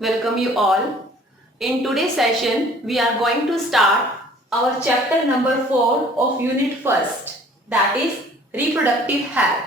welcome you all. In today's session, we are going to start our chapter number 4 of unit first, that is reproductive health.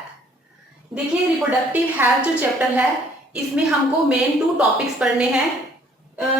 देखिए reproductive health जो chapter है इसमें हमको main 2 topics पढ़ने हैं।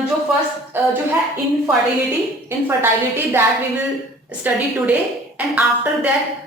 जो first जो है infertility that we will study today and after that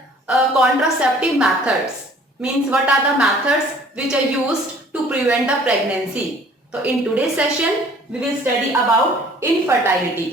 contraceptive methods means what are the methods which are used to prevent the pregnancy. So in today's session we will study about infertility.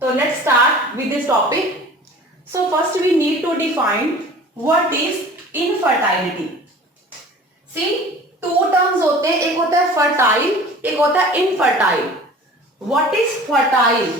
So let's start with this topic. So first we need to define what is infertility. See, two terms होते हैं, एक होता है fertile, एक होता है infertile. What is fertile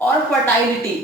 और fertility?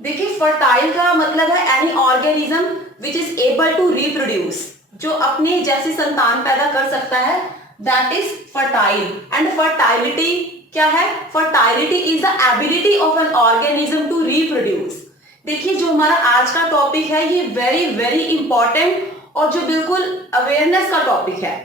देखिए फर्टाइल का मतलब है any organism which is able to reproduce, जो अपने जैसी संतान पैदा कर सकता है, that is fertile. And fertility क्या है? Fertility is the ability of an organism to reproduce. देखिए जो हमारा आज का टॉपिक है ये वेरी वेरी इंपॉर्टेंट और जो बिल्कुल अवेयरनेस का टॉपिक है.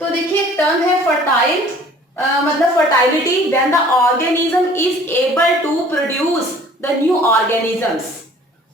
तो देखिए टर्म है फर्टाइल, मतलब fertility when the organism is able to produce the new organisms.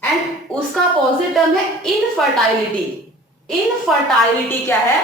And उसका अपोजिट टर्म है इनफर्टाइलिटी. इनफर्टाइलिटी क्या है?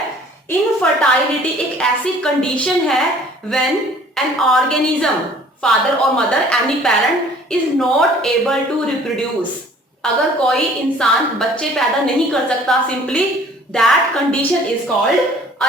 इनफर्टाइलिटी एक ऐसी कंडीशन है व्हेन एन ऑर्गेनिज्म, फादर और mother, any parent is not able to reproduce. अगर कोई इंसान बच्चे पैदा नहीं कर सकता, simply that condition is called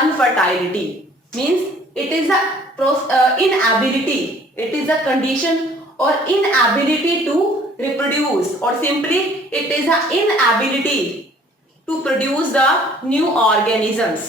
unfertility. Means it is the inability, it is the condition or inability to reproduce, or simply it is an inability to produce the new organisms.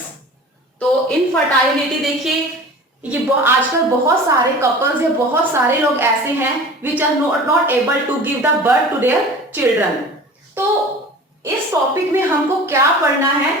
तो infertility देखिए ये आजकल बहुत सारे couples या बहुत सारे लोग ऐसे हैं which are not able to give the birth to their children. तो इस टॉपिक में हमको क्या पढ़ना है?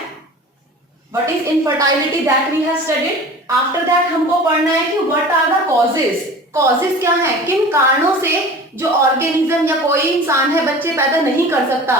What is infertility that we have studied. After that हमको पढ़ना है कि what are the causes. Causes क्या है? किन कारणों से जो ऑर्गेनिज्म या कोई इंसान है बच्चे पैदा नहीं कर सकता,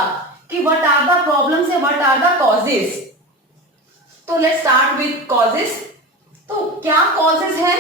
कि व्हाट आर द प्रॉब्लम्स है, व्हाट आर द कॉजेस. तो लेट्स स्टार्ट विद कॉजेस. तो क्या कॉजेस हैं?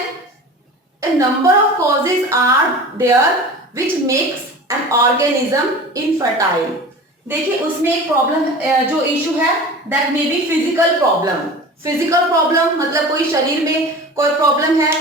A number of causes are there which makes an organism infertile. देखिए उसमें एक प्रॉब्लम जो इशू है that may be physical problem. Physical problem मतलब कोई शरीर में कोई प्रॉब्लम है,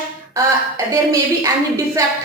there may be any defect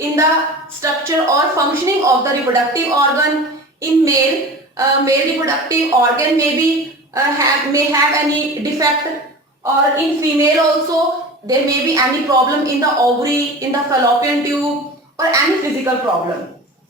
in the structure or functioning of the reproductive organ. In male, male reproductive organ may have any defect, or in female also there may be any problem in the ovary, in the fallopian tube, or any physical problem.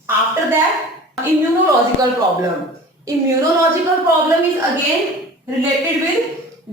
After that, immunological problem. Immunological problem is again related with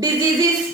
diseases.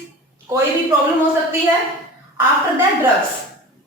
कोई भी problem हो सकती है. After that drugs.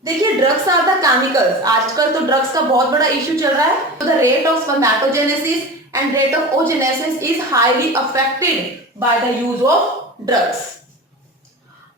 देखिए drugs are the chemicals. आजकल तो drugs का बहुत बड़ा इश्यू चल रहा है. The rate of spermatogenesis and rate of oogenesis is highly affected by the use of drugs.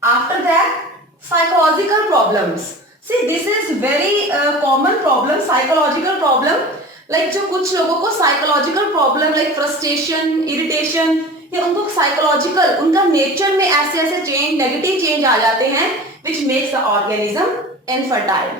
After that psychological problems. See this is very common problem, psychological problem. Like जो कुछ लोगों को psychological problem like frustration, irritation, या उनको psychological उनका nature में ऐसे ऐसे चेंज, नेगेटिव चेंज आ जाते हैं which makes the organism infertile.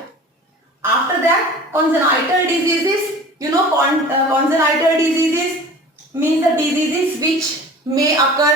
After that, congenital diseases. You know, congenital diseases means the diseases which may occur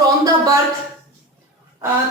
from the birth.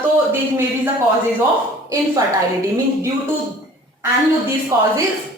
So these may be the causes of infertility. Means due to any of these causes,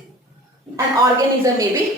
an organism may be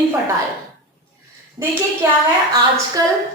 infertile. देखिए क्या है आजकल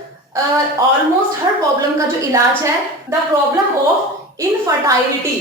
almost हर problem का जो इलाज है, the problem of infertility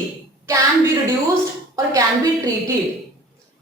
can be reduced or can be treated.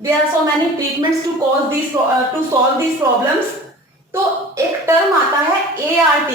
There are so many treatments to cause these to solve these problems. तो एक टर्म आता है ART,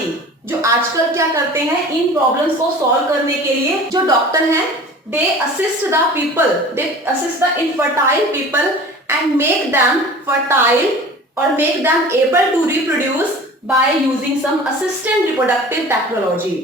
जो आजकल क्या करते हैं इन प्रॉब्लम्स को सॉल्व करने के लिए जो डॉक्टर हैं they assist the people, they assist the infertile people and make them fertile or make them able to reproduce by using some assisted reproductive technology.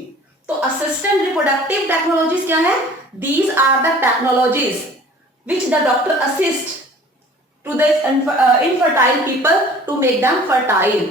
तो असिस्टेंट रिप्रोडक्टिव टेक्नोलॉजीज क्या है? These are the technologies which the doctor assist to the infertile people to make them fertile.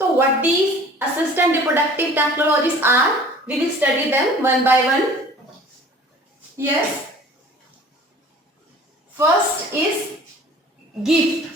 तो what these assistant reproductive technologies are, we will study them one by one. Yes, first is gift,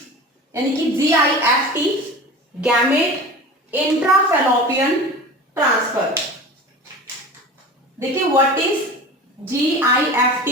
यानी कि GIFT, gamete intrafallopian transfer. देखिए what is GIFT?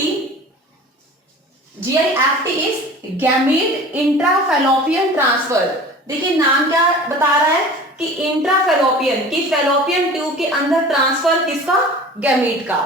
GIFT is gamete intrafallopian transfer. देखिए नाम क्या बता रहा है कि इंट्राफैलोपियन, कि फैलोपियन ट्यूब के अंदर ट्रांसफर किसका? गैमेट का।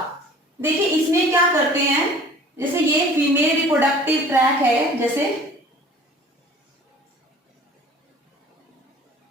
देखिए इसमें क्या करते हैं, जैसे ये फीमेल रिप्रोडक्टिव ट्रैक है, जैसे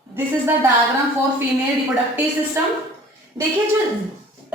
this is the diagram for female reproductive system. देखिए जो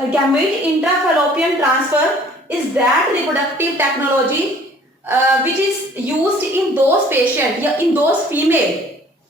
gamete intrafallopian transfer is that reproductive technology which is used in those patient या in those female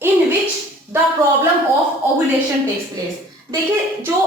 in which the problem of ovulation takes place। देखिए जो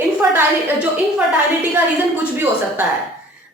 इनफर्टाइलिटी का reason कुछ भी हो सकता है।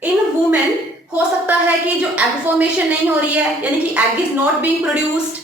इन वुमेन हो सकता है कि जो एग फॉर्मेशन नहीं हो रही है, यानी कि egg is not being produced,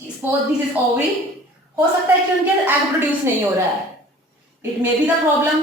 this is ovary, हो सकता है कि उनके अंदर एग प्रोड्यूस नहीं हो रहा है, it may be the problem.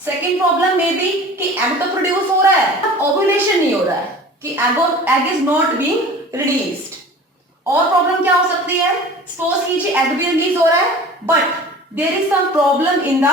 Second problem में भी कि एग तो प्रोड्यूस हो रहा है, ओव्यूलेशन नहीं हो रहा है, कि egg is not being released. और प्रॉब्लम क्या हो सकती है, सपोज कीजिए एग भी रिलीज हो रहा है but there is some problem in the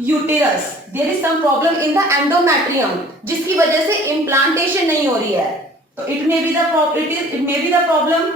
uterus, there is some problem in the endometrium, जिसकी वजह से इम्प्लांटेशन नहीं हो रही है, तो it may be the problem.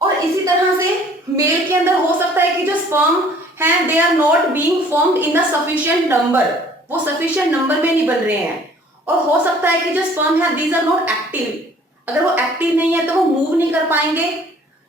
और इसी तरह से मेल के अंदर हो सकता है कि जो स्पर्म हैं they are not being formed in a sufficient number, वो सफिशिएंट नंबर में नहीं बन रहे हैं। और हो सकता है कि जो स्पर्म है दीज आर नॉट एक्टिव, अगर वो एक्टिव नहीं है तो वो मूव नहीं कर पाएंगे,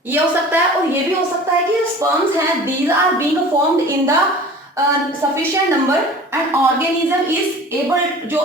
ये हो सकता है। और ये भी हो सकता है कि स्पर्म्स हैं these are being formed in the sufficient number and organism is able, जो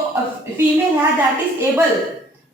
फीमेल है that is able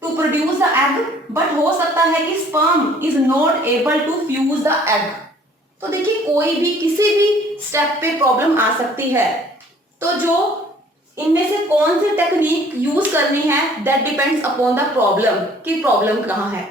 to produce the egg, but हो सकता है कि sperm is not able to fuse the egg. तो देखिए कोई भी किसी भी स्टेप पे प्रॉब्लम आ सकती है, तो जो इनमें से कौन सी टेक्निक यूज करनी है that depends upon the problem, कि प्रॉब्लम कहां है।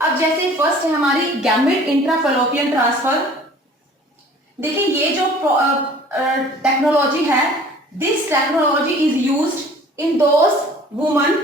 अब जैसे फर्स्ट है हमारी गैमेट इंट्राफैलोपियन ट्रांसफर। देखिए ये जो टेक्नोलॉजी है, this technology is used in those woman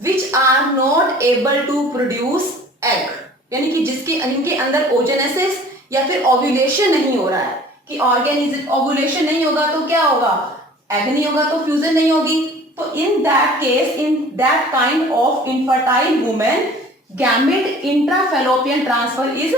which are not able to produce egg, यानी कि इनके अंदर ओजेनेसिस या फिर ओव्यूलेशन नहीं हो रहा है, कि ऑर्गेनिज्म ओव्यूलेशन नहीं होगा तो क्या होगा, एग नहीं होगा तो फ्यूजन नहीं होगी। तो in that case, in that kind of infertile women, gamete intrafallopian transfer is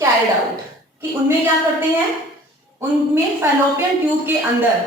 carried out, कि उनमें क्या करते हैं, उनमें फैलोपियन ट्यूब के अंदर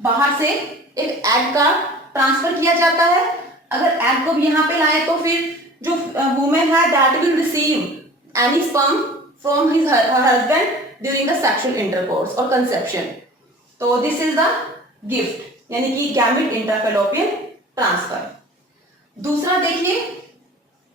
बाहर से एक एग का ट्रांसफर किया जाता है। अगर एग को यहां पे लाए तो फिर जो वुमेन है that will receive any sperm from his husband during the sexual intercourse और कंसेप्शन। तो दिस इज द गिफ्ट, यानी कि गैमेट इंट्राफैलोपियन ट्रांसफर। दूसरा देखिए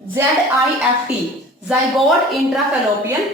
ZIFT, ज़ाइगोट इंट्राफैलोपियन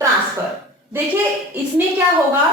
ट्रांसफर। देखिए इसमें क्या होगा,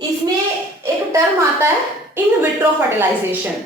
इसमें एक टर्म आता है इन विट्रो फर्टिलाइजेशन।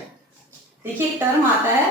देखिए एक टर्म आता है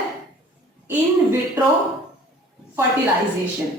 in vitro fertilization.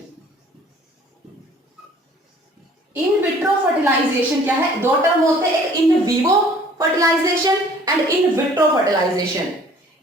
In vitro fertilization क्या है, दो टर्म होते हैं, एक in vivo fertilization and in vitro fertilization.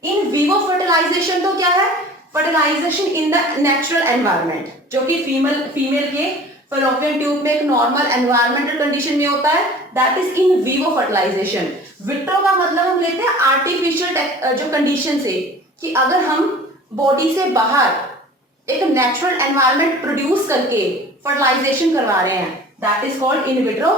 In vivo fertilization तो क्या है, fertilization in the natural environment, जो कि फीमेल के फैलोपियन ट्यूब में एक नॉर्मल एनवायरमेंटल कंडीशन में होता है, that is in vivo fertilization. Vitro का मतलब हम लेते हैं आर्टिफिशियल जो कंडीशन से, कि अगर हम बॉडी से बाहर एक नेचुरल एनवायरमेंट प्रोड्यूस करके फर्टिलाइजेशन करवा रहे हैं, that is called in vitro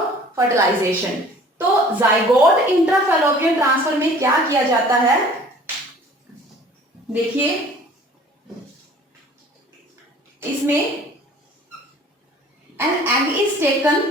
fertilization. तो ज़ाइगोट इंट्राफैलोपियन ट्रांसफर में क्या किया जाता है, देखिए इसमें एन एग इज टेकन,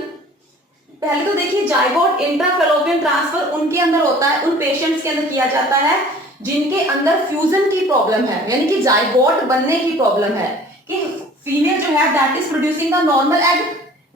पहले तो देखिए जाइगोट इंट्राफैलोपियन ट्रांसफर उनके अंदर होता है, उन पेशेंट्स के अंदर किया जाता है जिनके अंदर फ्यूजन की प्रॉब्लम है, यानी कि जाइगोट बनने की प्रॉब्लम है, कि फीमेल जो है that is producing the normal egg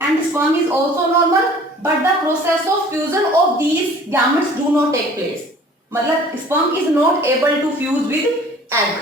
and sperm is also normal, but the process of fusion of these gametes do not take place, मतलब sperm is not able to fuse with egg.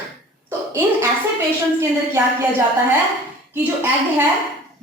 तो इन ऐसे patients के अंदर क्या किया जाता है कि जो एग है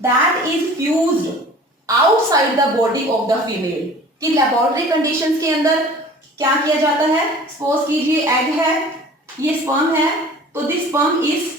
that is fused outside the body of the female, कि लेबोरेटरी कंडीशंस के अंदर क्या किया जाता है, सपोज कीजिए एग है, ये स्पर्म है, तो this sperm is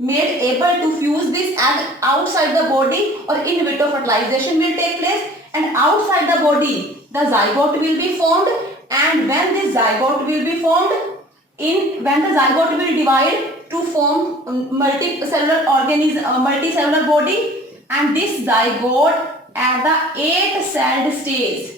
made able to fuse this egg outside the body or in vitro fertilization will take place, and outside the body the zygote will be formed, and when this zygote will be formed, when the zygote will divide to form multicellular organism, multicellular body, and this zygote at the 8 celled stage,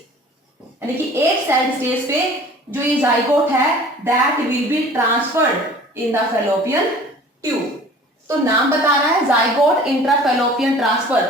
यानी कि 8 celled stage पे जो ये zygote है that will be transferred in the fallopian tube. तो नाम बता रहा है जाइगोट इंट्राफेलोपियन ट्रांसफर।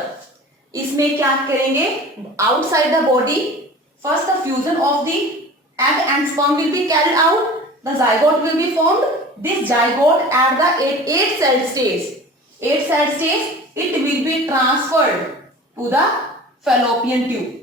इसमें क्या करेंगे, outside the body first the fusion of the egg and sperm will be carried out, the zygote will be formed, this zygote at the 8 cell stage it will be transferred to the fallopian tube,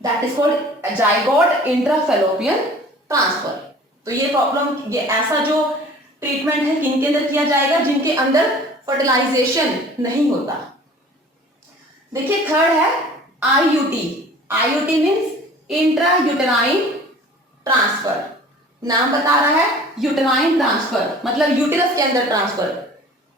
that is called zygote intrafallopian transfer. तो ये problem, ये ऐसा जो treatment है किनके अंदर किया जाएगा, जिनके अंदर फर्टिलाइजेशन नहीं होता। देखिए थर्ड है IUT. IUT means intra uterine transfer. नाम बता रहा है यूटेराइन ट्रांसफर, मतलब यूटेरस के अंदर ट्रांसफर।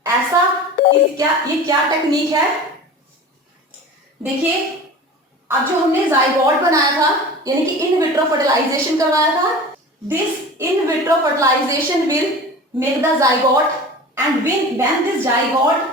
ऐसा ये क्या टेक्निक है, देखिए अब जो हमने जाइगोट बनाया था यानी कि इन विट्रो फर्टिलाइजेशन करवाया था, this in vitro fertilization will make the zygote, and when this zygote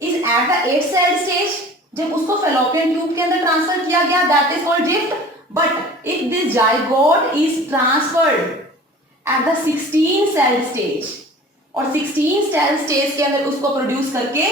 is at the 8 cell stage, जब उसको fallopian tube के अंदर ट्रांसफर किया गया, that is called gift. But if this zygote is transferred at the 16 cell stage, और 16 cell stage के अंदर उसको प्रोड्यूस करके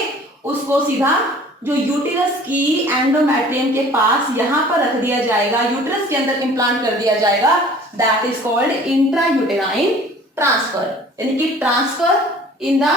उसको सीधा जो यूटेरस की एंडोमेट्रियम के पास यहां पर रख दिया जाएगा, यूटेरस के अंदर इंप्लांट कर दिया जाएगा, that is called intrauterine transfer, यानी कि ट्रांसफर इन द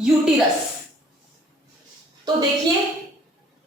यूटेरस। तो देखिए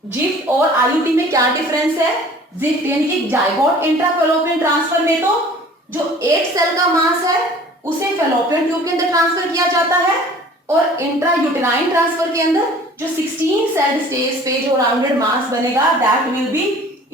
जिफ्ट और आईयूटी में क्या डिफरेंस है। जिफ्ट यानी कि जाइगोट इंट्राफेलोपियन ट्रांसफर में तो जो 8 सेल का मास है उसे फेलोपियन ट्यूब के अंदर ट्रांसफर किया जाता है, और इंट्रायूटेराइन ट्रांसफर के अंदर जो 16 सेल स्टेज पे जो राउंडेड मास बनेगा that will B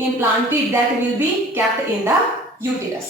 implanted, that will be kept in the uterus.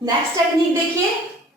Next technique देखिए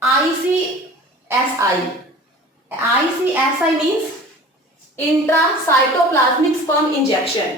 ICSI। ICSI means intracytoplasmic sperm injection.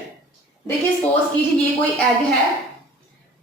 देखिए सपोज कीजिए ये कोई एग है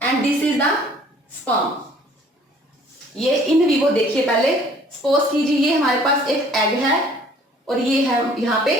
and this is the sperm. ये इन विवो देखिए पहले, सपोज कीजिए ये हमारे पास एक एग है और ये है यहां पे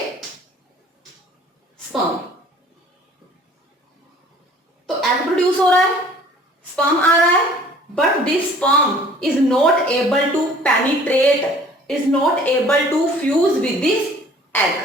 स्पर्म। तो एग प्रोड्यूस हो रहा है, स्पर्म आ रहा है, but this sperm is not able to penetrate, is not able to fuse with this egg,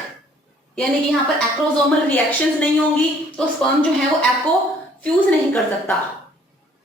यानी कि यहां पर एक्रोसोमल रिएक्शंस नहीं होंगी, तो स्पर्म जो है वो एग को फ्यूज नहीं कर सकता।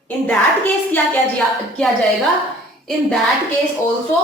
इन दैट केस किया जाएगा, इन that case also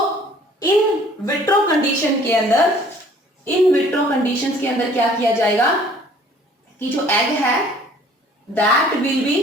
in vitro condition के अंदर, इन विट्रो कंडीशंस के अंदर क्या किया जाएगा कि जो एग है that will B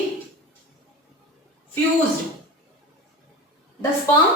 fused, the sperm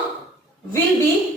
will be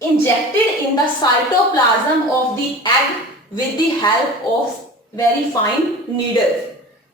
injected in the cytoplasm of the egg with the help of very fine needles,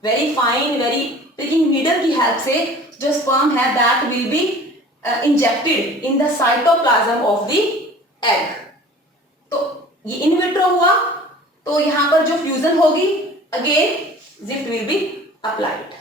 very fine very pricking needle की help से जो sperm है that will be injected in the cytoplasm of the egg। तो ये in vitro हुआ, तो यहां पर जो फ्यूजन होगी again zift will be applied।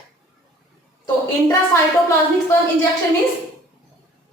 तो intracytoplasmic sperm injection means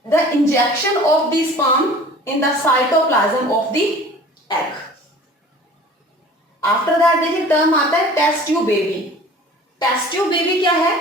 the injection of the sperm in the cytoplasm of the egg। After that देखिए टर्म आता है test tube baby. Test tube baby क्या है,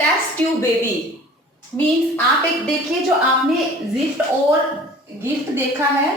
टेस्ट ट्यूब बेबी मीन्स आप एक देखिए जो आपने जिफ्ट और गिफ्ट देखा है,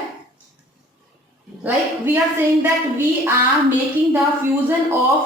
like we are saying that we are making the fusion of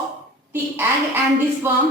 the egg and the sperm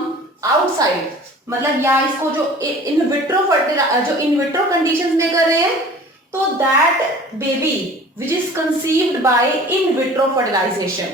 outside, मतलब या इसको जो इन विट्रो कंडीशंस में कर रहे हैं, तो that baby which is conceived by in vitro fertilization,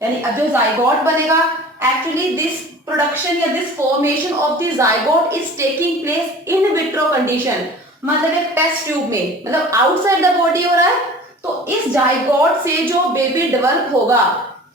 यानी अब जो जाइगोट बनेगा एक्चुअली दिस प्रोडक्शन या this formation of the zygote is taking place in vitro condition, मतलब एक टेस्ट ट्यूब में, मतलब आउटसाइड द बॉडी हो रहा है। तो इस जाइगोट से जो बेबी डेवलप होगा,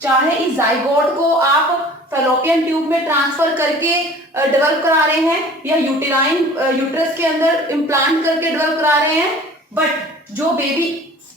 चाहे इस जाइगोट को आप फेलोपियन ट्यूब में ट्रांसफर करके डेवलप करा रहे हैं या यूटेराइन यूट्रस के अंदर इम्प्लांट करके डेवलप करा रहे हैं, बट जो बेबी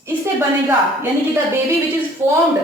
इससे बनेगा यानी कि the baby which is formed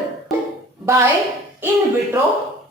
by in vitro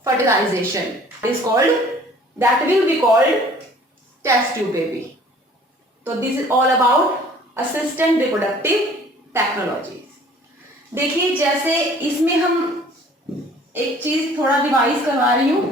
fertilisation is called, that will be called test tube baby. तो this is all about assistant reproductive technologies. देखिए जैसे इसमें हम एक चीज थोड़ा रिवाइज करवा रही हूं.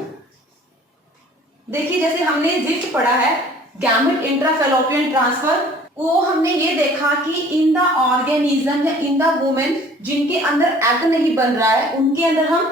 देखिए जैसे हमने जिस्ट पढ़ा है गैमेट इंट्राफेलोपियन ट्रांसफर, वो हमने ये देखा कि इन द ऑर्गेनिज्म या इन द वुमेन जिनके अंदर एग नहीं बन रहा है उनके अंदर हम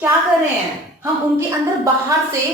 क्या कर रहे हैं, हम उनके अंदर बाहर से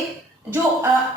जो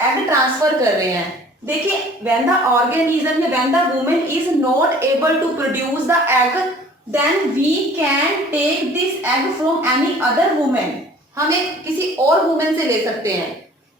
एग ट्रांसफर कर रहे हैं. देखिए व्हेन द ऑर्गेनिज्म या when the women is not able to produce the egg, then we can take this egg from any other women. हम एक किसी और वुमेन से ले सकते हैं.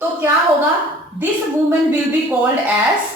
तो क्या होगा, this women will be called as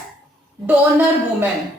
donor women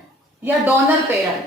या डोनर पेरेंट.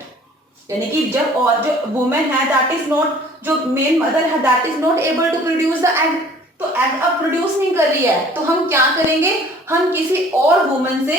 यानी कि जब और जो वुमेन है दैट इज नॉट, जो मेन मदर है that is not able to produce the egg, तो एग अब प्रोड्यूस नहीं कर रही है, तो हम क्या करेंगे, हम किसी और वुमेन से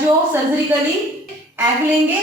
जो सर्जरिकली एग लेंगे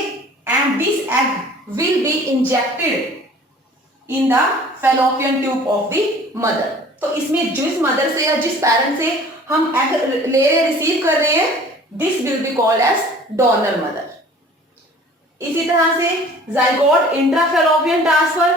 and this egg will be injected in the fallopian tube of the mother. तो इसमें जिस मदर से या जिस पेरेंट से हम एग ले रिसीव कर रहे हैं, this will be called as donor mother. इसी तरह से जाइगोट इंट्राफेलोपियन ट्रांसफर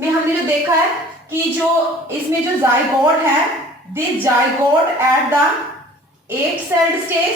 में हमने जो देखा है कि जो इसमें जो जाइगोट है, this zygote at the 8 sailed stage,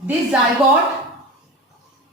this zygote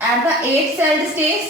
at the 8 sailed stage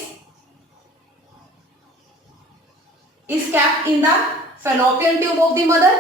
is kept in the fallopian tube of the mother,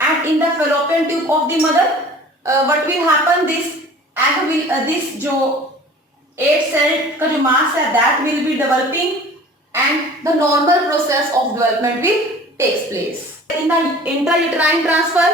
and in the fallopian tube of the mother what will happen, this egg will this जो 8 cell का जो mass है that will be developing and the normal process of development will takes place. In the intrauterine transfer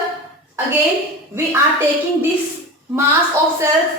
again we are taking this mass of cells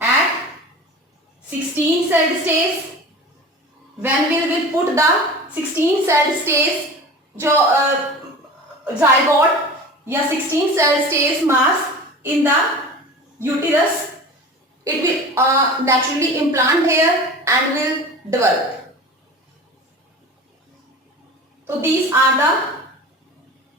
at 16 cell stage. When will we put the 16 cell stage जो zygote या 16 cell stage mass in the uterus, it will naturally implant here and will develop. So these are the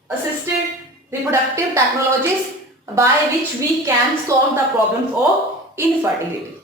assisted reproductive technologies by which we can solve the problems of infertility.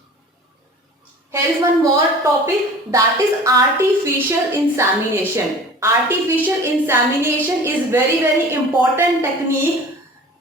Here is one more topic, that is artificial insemination. Artificial insemination is very important technique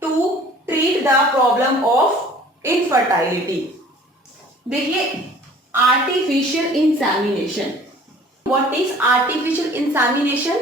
to treat the problem of infertility. देखिए artificial insemination. What is artificial insemination?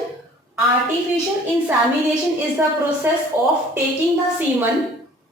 Artificial insemination is the process of taking the semen.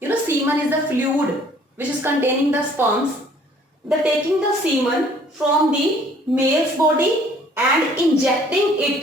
You know, semen is the fluid which is containing the sperms. The taking the semen from the male's body and injecting it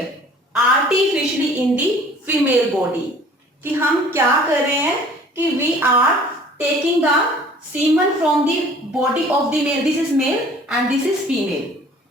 artificially in the female body. कि हम क्या कर रहे हैं कि we are taking the semen from the body of the male. This is male and this is female.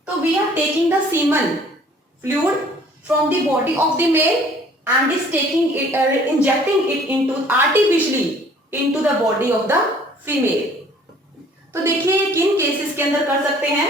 So we are taking the semen fluid from the body of the male and is taking it injecting it into artificially into the body of the female. तो देखिए ये किन cases के अंदर कर सकते हैं.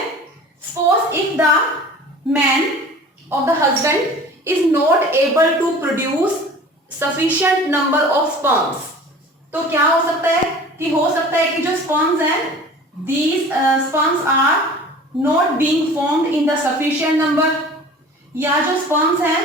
Suppose if the man of the husband is not able to produce sufficient number of sperms, तो क्या हो सकता है कि हो सकता है कि जो स्पर्म्स हैं, these sperms are not being formed in the sufficient number, या जो स्पर्म्स हैं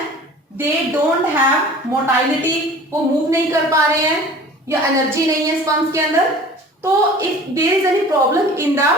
दे डोंट हैव मोटाइलिटी, वो मूव नहीं कर पा रहे हैं या एनर्जी नहीं है स्पर्म्स के अंदर. So if there is any problem in the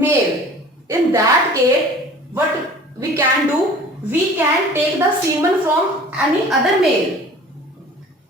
male, in that case what we can do, we can take the semen from any other male.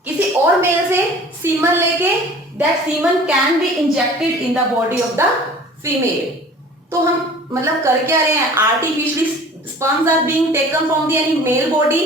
किसी और मेल से semen लेके that semen can be injected in the body of the female. तो हम मतलब कर क्या रहे हैं, artificially sperms are being taken from the any male body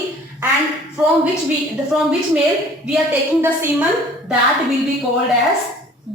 and from which male we are taking the semen, that will be called as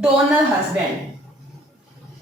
donor husband.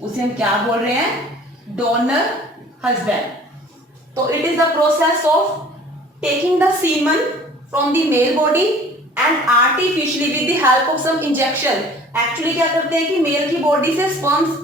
उसे हम क्या बोल रहे हैं, डोनर हस्बैंड. तो it is the process of taking the semen from the male body and artificially with the help of some injection. Actually क्या करते हैं कि मेल की बॉडी से sperms,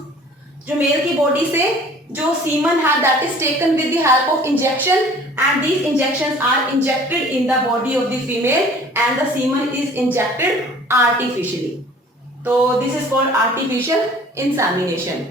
जो मेल की बॉडी से जो सीमन है that is taken with the help of injection and these injections are injected in the body of the female and the semen is injected artificially. तो this is called artificial insemination.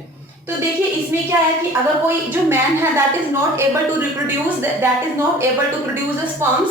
तो देखिए इसमें क्या है कि अगर कोई जो मैन है that is not able to reproduce, that is not able to produce the sperms,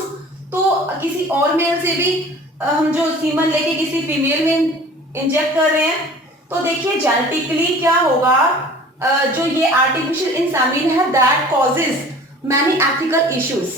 तो किसी और मेल से भी हम जो सीमन लेके किसी फीमेल में इंजेक्ट कर रहे हैं, तो देखिए जेनेटिकली क्या होगा, जो ये आर्टिफिशियल इंसेमिनेशन है that causes many ethical issues.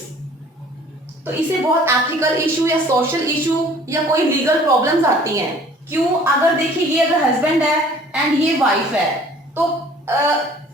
तो इसे बहुत एथिकल इशू या सोशल इशू या कोई लीगल प्रॉब्लम्स आती हैं. क्यों? अगर देखिए ये अगर हस्बैंड है एंड ये वाइफ है, तो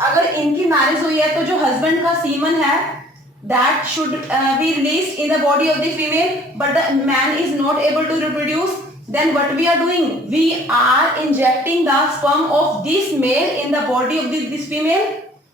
अगर इनकी मैरिज हुई है तो जो हस्बैंड का सीमन है that should be released in the body of the female, but the man is not able to reproduce, then what we are doing, we are injecting the sperm of this male in the body of this female.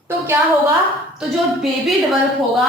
तो क्या होगा, तो जो baby develop होगा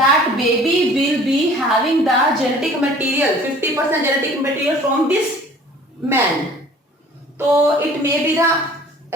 that baby will be having the genetic material 50% genetic material from this man. तो it may be the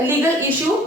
legal issue.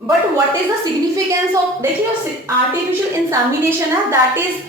But what is the significance of, देखिए artificial insemination है that is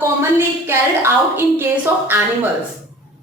commonly carried out in case of animals.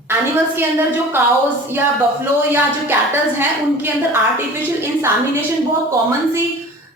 Animals के अंदर जो cows या buffalo या जो cattle हैं उनके अंदर artificial insemination बहुत common सी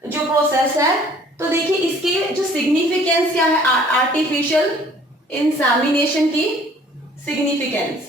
जो process है. तो देखिए इसकी जो significance क्या है artificial insemination की significance.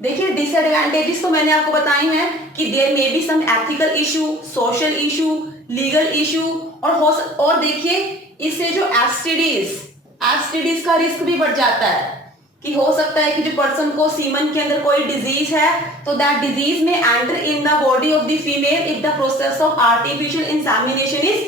देखिए डिसएडवांटेजेस तो मैंने आपको बताई हैं कि there may be some ethical issue, social issue, legal issue और देखिए इससे जो एसटीडीज का रिस्क भी बढ़ जाता है कि हो सकता है कि जो पर्सन को सीमन के अंदर कोई डिजीज है तो दैट डिजीज में enter in the body of the female if the process of artificial insemination is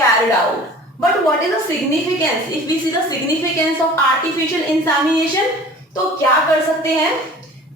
carried out. But what is the significance, if we see the significance of artificial insemination, तो क्या कर सकते हैं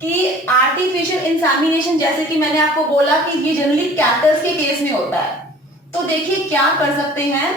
कि artificial insemination जैसे कि मैंने आपको बोला कि ये जनरली कैटल्स के केस में होता है. तो देखिए क्या कर सकते हैं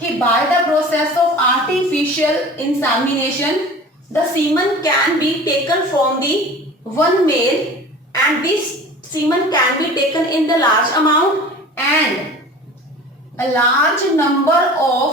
कि by the process of artificial insemination the semen can be taken from the one male and this semen can be taken in the large amount and a large number of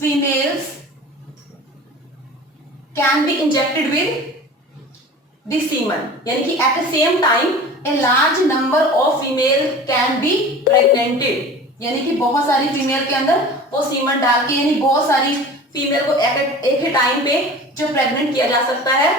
females can be injected with the semen. यानी कि at the same time a large number of female can be pregnanted. यानी कि बहुत सारी female के अंदर वो semen डाल के यानी बहुत सारी फीमेल को एक ही टाइम पे जो प्रेग्नेंट किया जा सकता है.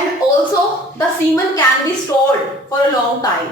And also the semen can be stored for a long time.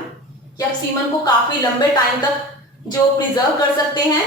कि आप सीमन को काफी लंबे टाइम तक जो प्रिजर्व कर सकते हैं.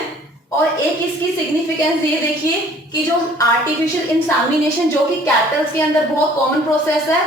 और एक इसकी सिग्निफिकेंस ये देखिए कि जो आर्टिफिशियल इंसेमिनेशन जो कि कैटल्स के अंदर बहुत कॉमन प्रोसेस है,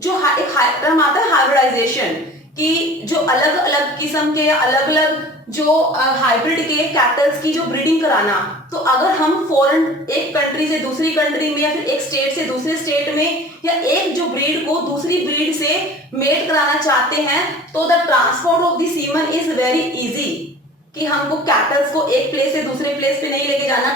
जो एक टर्म आता है हाइब्रिडाइजेशन, कि जो अलग अलग किस्म के या अलग अलग जो हाइब्रिड के कैटल्स की जो ब्रीडिंग कराना. तो अगर हम फॉरेन एक कंट्री से दूसरी कंट्री में या फिर एक स्टेट से दूसरे स्टेट में या एक जो ब्रीड को दूसरी ब्रीड से मेट कराना चाहते हैं तो the transport of the semen is very easy. कि हमको कैटल्स को एक प्लेस से दूसरे प्लेस पे नहीं लेके जाना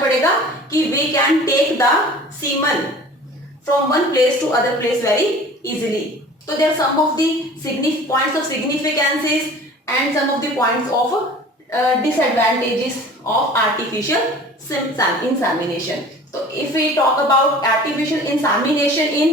पड़ेगा, कि we can take the semen from one place to other place very easily. तो there some of the points of significances and some of the points of disadvantages of artificial insemination. तो if we talk about artificial insemination in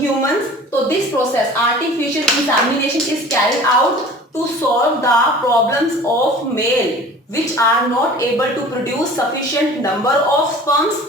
humans, तो this process artificial insemination is carried out to solve the problems of male which are not able to produce sufficient number of sperms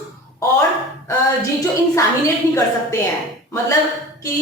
और जो inseminate नहीं कर सकते हैं, मतलब कि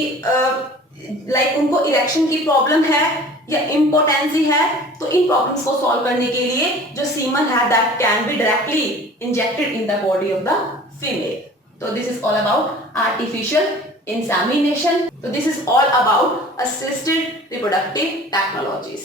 like उनको इरेक्शन की प्रॉब्लम है या इम्पोटेंसी है, तो इन प्रॉब्लम्स को सॉल्व करने के लिए जो सीमन है that can be directly injected in the body of the female. तो this is all about artificial insemination. So this is all about assisted reproductive technologies.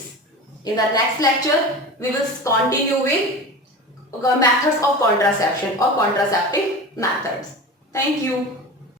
In the next lecture, we will continue with methods of contraception or contraceptive methods. Thank you.